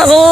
na ako.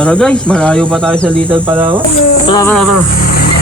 Tara guys, malayo pa tayo sa Little Palawan. Tara.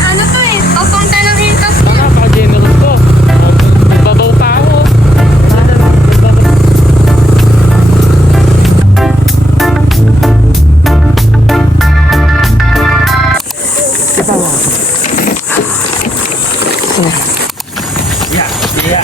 Ano to eh? Papunta ng Hilton. Tara, pa-generous ko. Nagbabaw pa ako.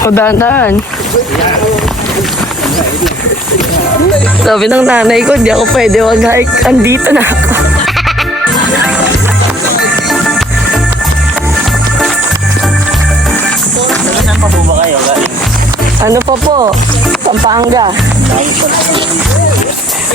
Pagdantaan. Sabi ng nanay ko, di ako pwede mag-hike. Andito na ako. Saan pa po ba kayo? Ano pa po? Pampanga.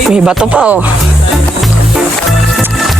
May bato pa oh.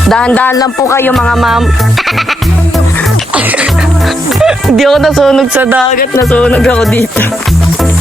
Dahan-dahan lang po kayo mga ma'am. Hindi ako nasunog sa dagat, nasunog ako dito.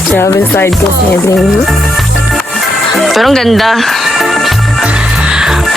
Grabe side ko sailing. Pero ang ganda.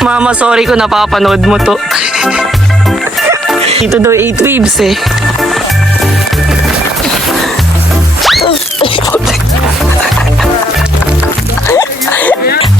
Mama, sorry kung napapanood mo to. Dito daw 8 waves eh.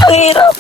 Ang hirap.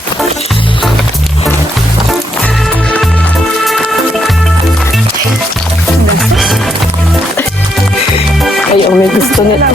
Ayaw, may gusto nila.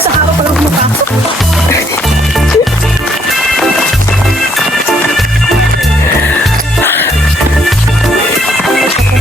Sa haba pa lang kumapasok.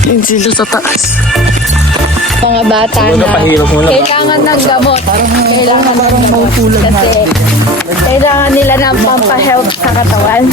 Yun sila sa taas. Mga bata na kailangan ng gamot. Kailangan ng gamot. Kasi kailangan nila ng pampahealth sa katawan.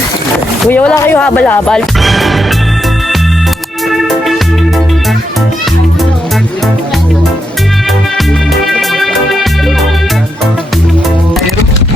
Kuya, wala kayo habal-habal.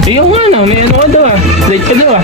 Ikaw nga na, may ano ka daw ah. Late ka daw ah.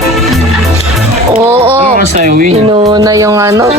Oo. Ano ka sa'yo, Win? Inuna yung ano.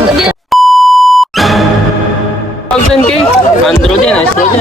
1,000K? Andro din, Astro din.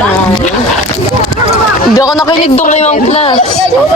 Hindi ako nakilig doon ngayong class.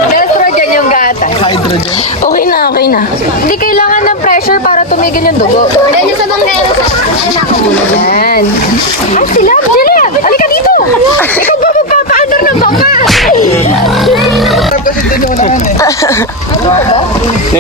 Estrogen yung gata. Okay na, okay na. Hindi kailangan ng pressure para tumigil yung dugo. Yan yung sa mga yan. Ay, sila! Sila! Halika dito! Ikaw ba magpapaandar ng baka?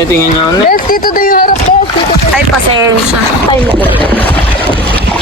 Tingin niya ako na. Bes, dito daw yung harap ko. Ay, pasensya. Ay,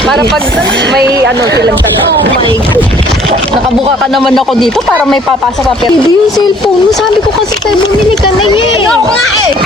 para pag may ano silang tanong. Oh my God. Nakabuka ka naman ako dito para may papasa pa. Hindi yung cellphone mo. Sabi ko kasi tayo bumili ka na eh. Ayoko nga eh.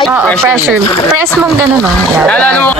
Oo, pressure. Press mo gano'n ba? Alala mo.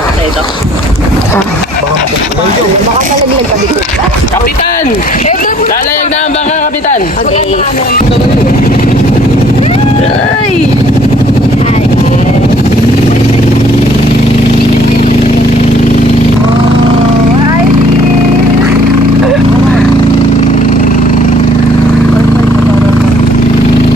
Baka malaglag ka dito. Kapitan! Lalayag na ang baka, Kapitan. Okay. Ay!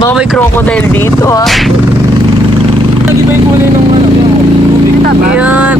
Baka may crocodile dito ah. Lagi ba yung kulay ng ano? Tabi yan.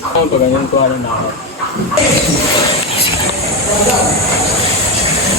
Pag ganyan ko ano na ako.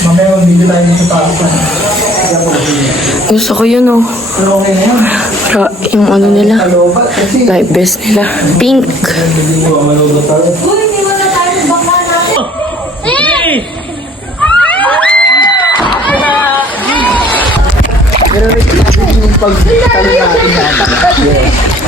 Mamaya mag-video tayo sa Pakistan. Gusto ko yun oh. Yung ano nila. Live best nila. Pink.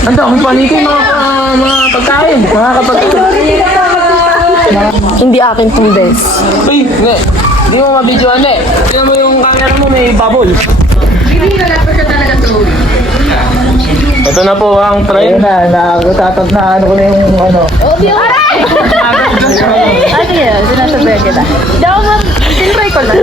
Ang dami paligay mga pagkain. Mga kapagkain. Hindi akin tong best. Uy, hindi mo mabidyoan eh. Tingnan mo yung camera mo, may bubble. Hindi na lang siya talaga tulog. Ito na po ang train. Nakatatag na ano ko na yung ano. Obvio! Aray! Ano yun? Sinasabihan kita. Hindi ako tinry ko lang.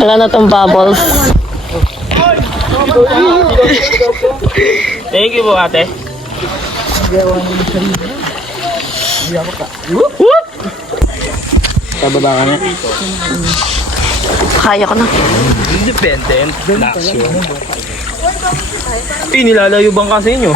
Wala na tong bubbles. Thank you po ate. Pababa ka na. Kaya ko na. Independent. Action. Nilalayo bang kasi inyo?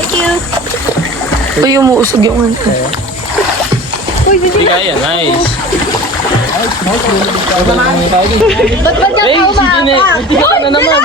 Thank you. Uy, umuusog yung ano. Hindi kaya, nice. Ba't ba dyan ka umaapa? Hindi ka na naman.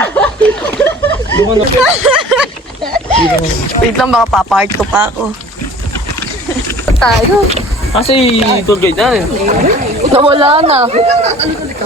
Wait lang, baka papark to pa ako. Tayo. Kasi tour guide na. Nawala na.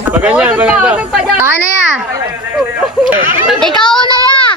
Pagganyan, pagganyan. Baka na yan. Ikaw na yan.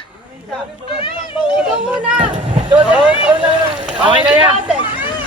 Okay na yan.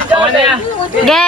Okay na yan. Sige.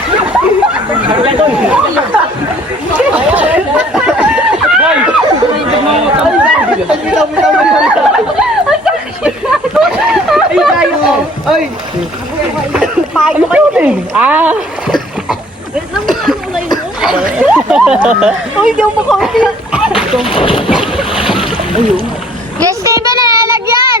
Yes, Steven, nalalagyan.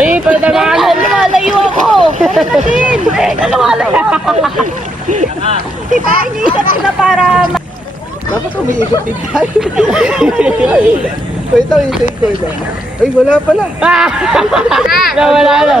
Eh, pwede naman. Lumalayo ako. Lumalayo ako. Si tayo niya na para... Dapat umiikot din tayo. Wait lang, i-take ko ito. Ay, wala pala. Wala na.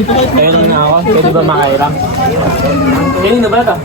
Kaya lang na ako. Pwede ba makairam? Kanina ba ito?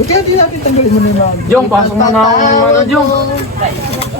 Ba't kaya di natin tanggalin mo na yung mga... Jong, pasok mo na ako ng ano, Jong.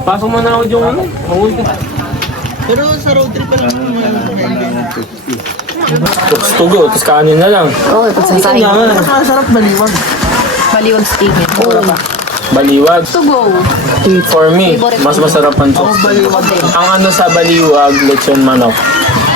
Pasok mo na ako, Jong, ano? Mahuli ka. Pero sa road trip pa lang Tugo, tapos kanin na lang. Oo, ito sa sa'yo. Nakasarap baliwag. Baliwag steak. Oo. Baliwag. To go. For me, mas masarap ang chok. Ang ano sa baliwag, lechon manok.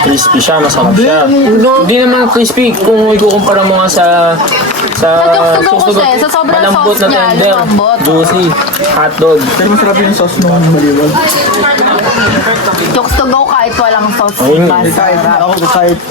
Crispy siya, masarap siya. Hindi naman crispy kung ikukumpara mo nga sa Tugo kasi, sa sobrang malambot sauce na niya, tender, lumambot. juicy, hotdog. Pero masarap yung sauce nung baliwag. Jokes to go kahit walang sauce. Ayun.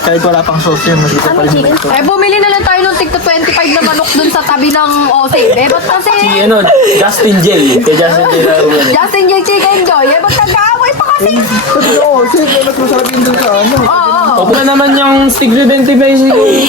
Kahit wala pang sauce yun, masita pa rin yung sauce. Eh, bumili na lang tayo ng tigto 25 na manok dun sa tabi ng OC. Eh, ba't kasi... Si ano, Justin J. Kay Justin J. Justin J. Chicken Joy. Eh, ba't nag-aaway pa kasi? Oo, sige, mas masarap yun dun sa ano. Oo. Huwag na naman yung stick to 25 yung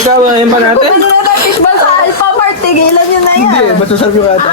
sawa yun pa natin. Pwede na tayo fish ball sa Alpha Mart. Tigilan nyo na yan. Hindi, mas masarap yung ata.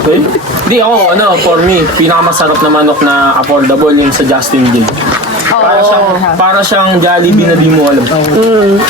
Hindi ako, ano, for me, pinakamasarap na manok na affordable yung sa Justin J. Para siyang Jollibee na di mo alam.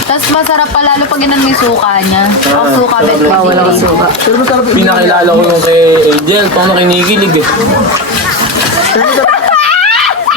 Tapos masarap pa lalo pag inan may suka niya. Ang suka, bet Wala kang suka. Pero masarap yung... Pinakilala ko yung kay Angel, paano kinikilig eh.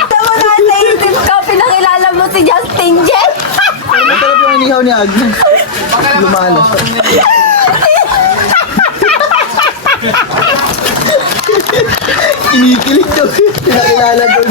Tama na, naisip ko, pinakilala mo si Justin J. Masarap yung inihaw ni Agnes. Lumalas. Kinikilig daw. Pinakilala daw.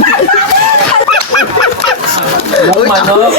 Yung manok.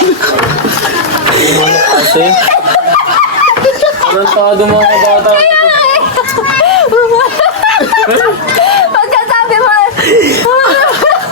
Yung manok kasi. Tarantado mga bata. Pagkasabi mo,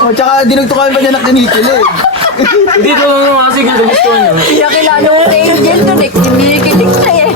O, tsaka dinagtukan pa niya ng kinikilig. Dito lang naman kasi gusto niya. pinakilala mo si Angel to, kinikilig siya eh.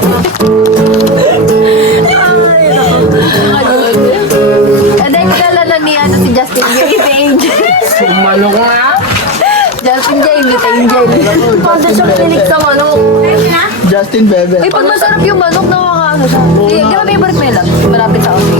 Hindi, kilala ni ano si Justin J. Si Angel. Yung manok nga. Justin J. Meet Angel. Kasi siya pinilig sa manok. Justin Bebe. Uy, pag masarap yung manok, nakakaano siya. Sige, grabe yung favorite mo lang. Malapit sa akin.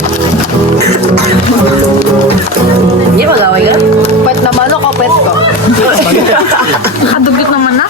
Hindi, mag-away ka. Pet na manok o pet ko? Nakadugot naman na.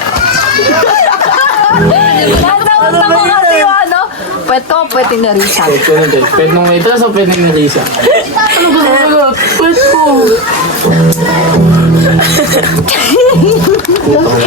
Nasa utak ko kasi yung ano. Pet ko o pet na rin siya. Pwede ko na din. Pwede nung waitress o pwede nung Lisa? Ano gusto mo na? Pwede ko.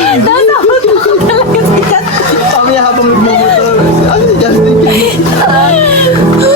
Nasa utak ko talaga si Justin. Sabi niya habang nagmumotor. Ano si Justin?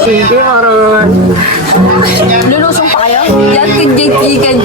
Sige, marunong. Lulusong pa kayo? Justin J. Chicken.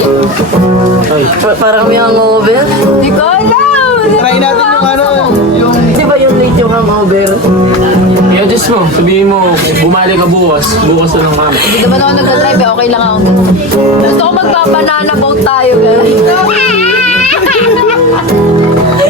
Ay, Parang may hangover. Hindi ko alam. Try natin yung ano. Yung... Di ba yung late yung hangover? yun I-adjust mo. Sabihin mo, bumalik ka bukas. Bukas na lang kami. Hindi naman ako nagdadrive eh. Okay lang ako. Gusto ko magpa-banana boat tayo, guys.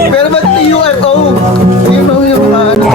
Pero ba't yung UFO? Yung ano?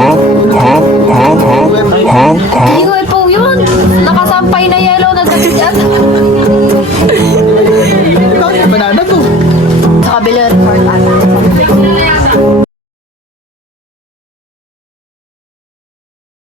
Hindi ko po yun. Nakasampay na yellow na